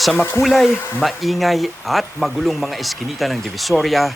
Sa makulay, maingay at magulong mga eskinita ng Divisoria,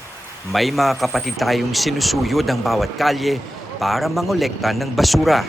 may mga kapatid tayong sinusuyod ang bawat kalye para mangolekta ng basura.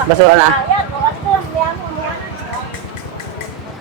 Basura na.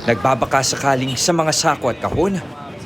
Nagbabaka sakaling sa mga sako at kahon,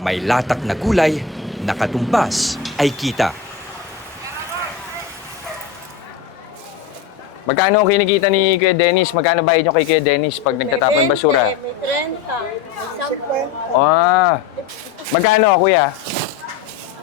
may latak na gulay na katumbas ay kita. Magkano kinikita ni Kuya Dennis? Magkano bayad nyo kay Kuya Dennis pag nagtatapon basura? May 30, may 10. Ah, magkano Kuya?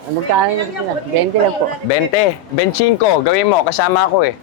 Magkano na sila? 20 lang po. 20. 25. Gawin mo, kasama ako eh.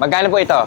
Magkano po ito?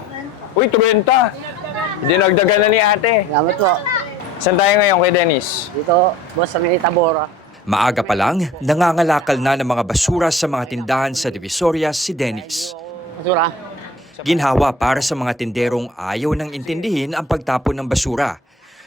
Uy, 30. Dinagdagan na ni ate. Salamat po. Saan tayo ngayon Kuya Dennis? Dito, boss sa Tabora. Maaga pa lang, nangangalakal na ng mga basura sa mga tindahan sa Divisoria si Dennis. Basura? Ginhawa para sa mga tinderong ayaw nang intindihin ang pagtapon ng basura.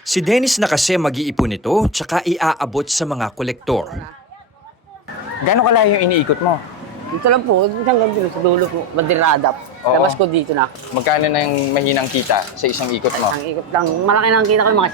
Si Dennis na kasi mag-iipon ito tsaka iaabot sa mga kolektor. Gano'ng kalayo yung iniikot mo? Dito lang po, hanggang dito sa dulo po, Madiradap. Oo. Labas ko dito na. Magkano na yung mahinang kita sa isang ikot mo? Ang ikot lang, malaki na ang kita ko yung mga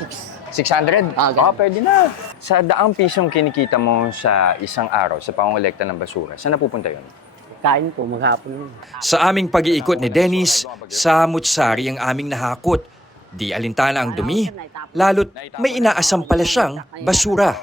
600? Ah, ganun. Pwede na. Sa daang pisong kinikita mo sa isang araw sa pangolekta ng basura, saan napupunta yun? 6. Kain po, maghapon. Sa aming pag-iikot ni Dennis, sa Mutsari ang aming nahakot. Di alintana ang dumi, lalo't may inaasam pala siyang basura.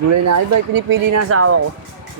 Gulay na, iba pinipili ng asawa ko.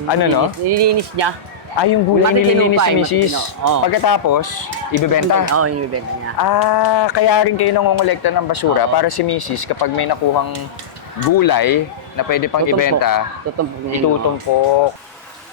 Ano, no? Nililinis niya. Yung gulay nililinis si Matitinupay, misis. matitino. Oo. Pagkatapos, ibebenta. Oo, yung ibenta niya. Kaya rin kayo nangongolekta ng basura para si misis kapag may nakuhang gulay na pwede pang Tutumpok. ibenta, Tutumpok niya. itutumpok.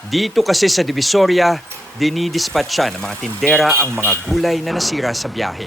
Dito kasi sa Divisoria, dinidispatcha ng mga tindera ang mga gulay na nasira sa biyahe.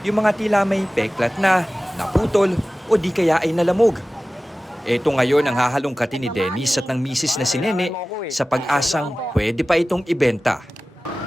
Yung mga tila may peklat na, naputol o di kaya ay nalamog. Ito ngayon ang hahalongkatin ni Dennis at ng misis na si Nene sa pag-asang pwede pa itong ibenta.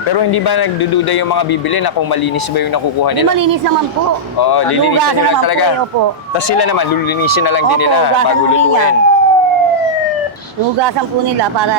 Pero hindi ba nagdududa yung mga bibili na kung malinis ba yung nakukuha Hindi nila? malinis naman po. Oo, lilinisin Hugasan nila naman talaga. Po, opo. Tapos sila naman, lulinisin na lang din Opo, nila hugasan bago na rin lutuin. Hugasan po nila para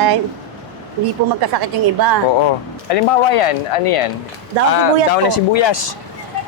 hindi po magkasakit yung iba. Oo. Halimbawa yan, ano yan? Daon sibuyas daon po. ng sibuyas.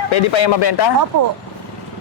Pwede pa yung mabenta? Opo.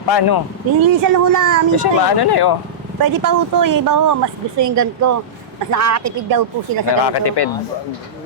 Paano? Nililisan lang ho namin Kasi ito maano eh. na eh, oh. Pwede pa ho ito. Yung iba ho, mas gusto yung ganito. Mas nakakatipid daw po sila sa ganito. Nakakatipid.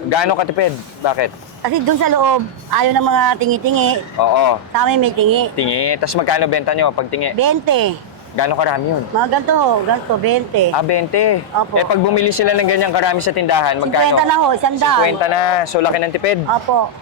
Gaano katipid? Bakit? Kasi doon sa loob, ayaw ng mga tingi-tingi. Oo. Sa amin may tingi. Tingi. Tapos magkano benta nyo pag tingi? 20. Gaano karami yun? Mga ganito ho, ganito, 20. 20. Opo. Eh pag bumili sila ng ganyang karami sa tindahan, magkano? 50 na ho, 100. 50 na. So laki ng tipid. Opo.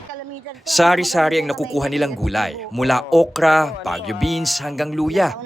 Sari-sari ang nakukuha nilang gulay, mula okra, bagyo beans hanggang luya.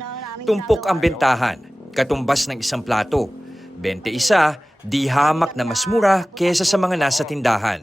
Tumpok ang bentahan, katumbas ng isang plato. 21, di hamak na mas mura kesa sa mga nasa tindahan.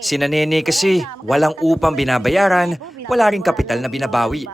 Sina Nene kasi walang upang binabayaran, wala ring kapital na binabawi.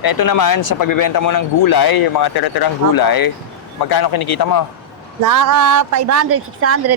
Ito naman, sa pagbibenta mo ng gulay, yung mga tira-tirang gulay, magkano kinikita mo? Nakaka 500,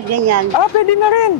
600, ganyan. Pwede na rin.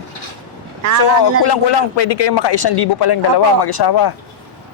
So, Nakaka- ano kulang-kulang, pwede kayong maka-1,000 palang dalawa, Opo. mag-asawa.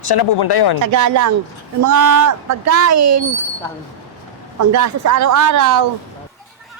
Saan napupunta yun? Tagalang. Yung mga pagkain, panggastos sa araw-araw.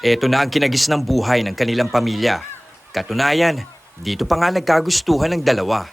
Ito na ang kinagis ng buhay ng kanilang pamilya. Katunayan, dito pa nga nagkagustuhan ng dalawa.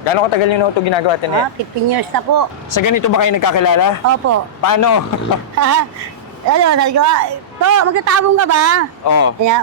Gano'ng katagal nyo na ito ginagawa, Tine? 15 years na po. Sa ganito ba kayo nagkakilala? Opo. Paano? Ano, sabi ko, to, magtatabong ka ba? Oo. Kaya,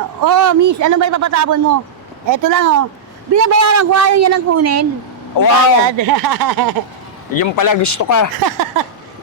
miss, ano ba ipapatabon mo? Eto lang, binabayaran ko, ayaw niya ng kunin. Wow! Bayad. Yung pala gusto ka.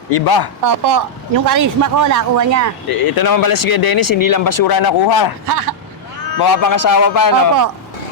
Iba. Opo, yung karisma ko, nakuha niya. Ito naman pala si Kuya Dennis, hindi lang basura nakuha. Mga pangasawa pa, no? Opo.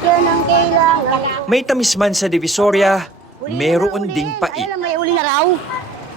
Yan ang kailangan. May tamis man sa Divisoria, meron ding pait. Ayun, may huli na raw.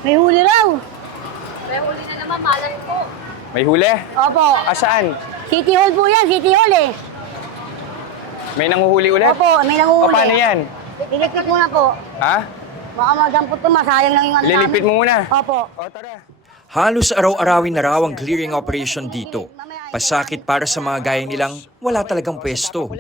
May huli raw. May huli? Opo. Saan? City Hall po yan, City Hall eh. May nanguhuli ulit? Opo, may O nanguhuli. paano yan? Lilipit muna po. Ha? Baka madampot to, masayang lang yung ano Lilipit namin. mo muna? Opo. O, tara. Halos araw-arawin na raw ang clearing operation dito. Pasakit para sa mga gaya nilang wala talagang pwesto.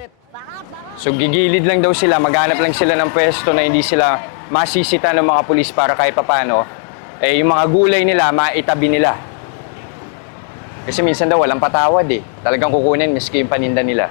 So gigilid lang daw sila, maghanap lang sila ng pwesto na hindi sila masisita ng mga pulis para kahit papano, yung mga gulay nila, maitabi nila. Kasi minsan daw walang patawad eh. Talagang kukunin miski yung paninda nila.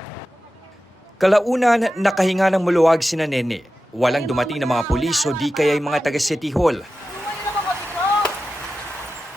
Kalaunan, nakahinga ng muluwag sina Nene. Walang dumating na mga pulis o di kaya yung mga taga City Hall.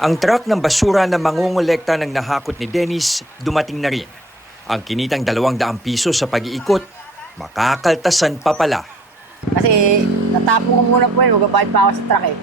Ang truck ng basura na mangongolekta ng nahakot ni Dennis dumating na rin. Ang kinitang 200 piso sa pag-iikot, makakaltasan pa pala. Kasi natapon ko muna po yun, magbabayad pa ako sa truck eh.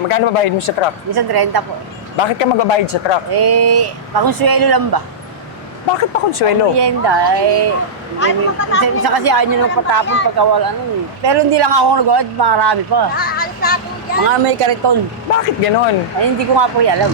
Magkano babayad mo sa truck? Minsan 30 po. Bakit ka magbabayad sa truck? Pangonsuelo lang ba? Bakit pa konsuelo? Merienda, isa kasi ayaw nyo nang patapon pagka wala ano eh. Pero hindi lang ako nag-awad, marami pa. Mga may kariton. Bakit ganon? Ay, hindi ko nga po alam.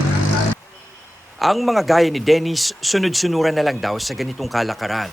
Ang mga gaya ni Dennis, sunod-sunuran na lang daw sa ganitong kalakaran.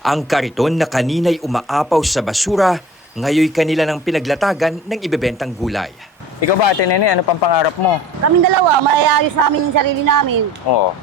Ang kariton na kanina'y umaapaw sa basura, ngayoy kanila ng pinaglatagan ng ibebentang gulay. Ikaw ba, Ate Nene, ano pang pangarap mo? Kaming dalawa, maayos namin yung sarili namin. Oo.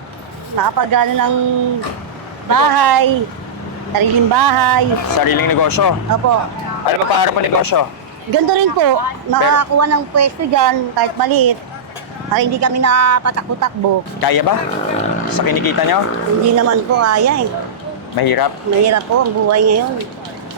Nakapagano ng bahay, sariling bahay. Sariling negosyo. Opo. Ano ba pangarap mo negosyo? Ganito rin po, makakakuha ng pwesto dyan, kahit maliit, para hindi kami napatakbo-takbo. Kaya ba? Sa kinikita nyo? Hindi naman po kaya eh. Mahirap? Mahirap po ang buhay ngayon.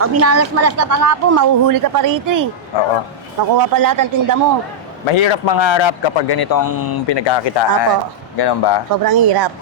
Pag minalas-malas ka pa nga po, mahuhuli ka pa rito eh. Oo. Makuha pa lahat ang tinda mo. Mahirap mangarap kapag ganitong pinagkakitaan. Apo. Ganon ba? Sobrang hirap.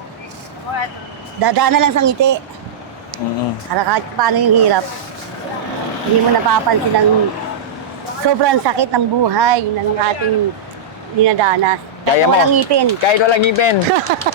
Dadaan na lang sa ngiti. Para kahit paano yung hirap. Hindi mo napapansin ang sobrang sakit ng buhay ng ating dinadanas. Kaya mo? Walang ngipin. Kahit walang ngipin.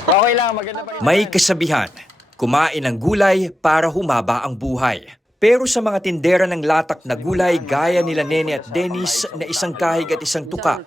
Okay lang, maganda pa rin. May kasabihan, kumain ng gulay para humaba ang buhay. Pero sa mga tindera ng latak na gulay gaya nila Nene at Dennis na isang kahig at isang tuka,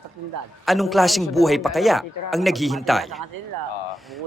anong klaseng buhay pa kaya ang naghihintay?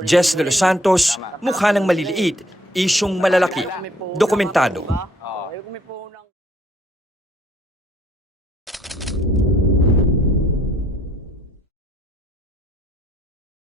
Jess de los Santos, mukha ng maliliit, isyong malalaki, dokumentado.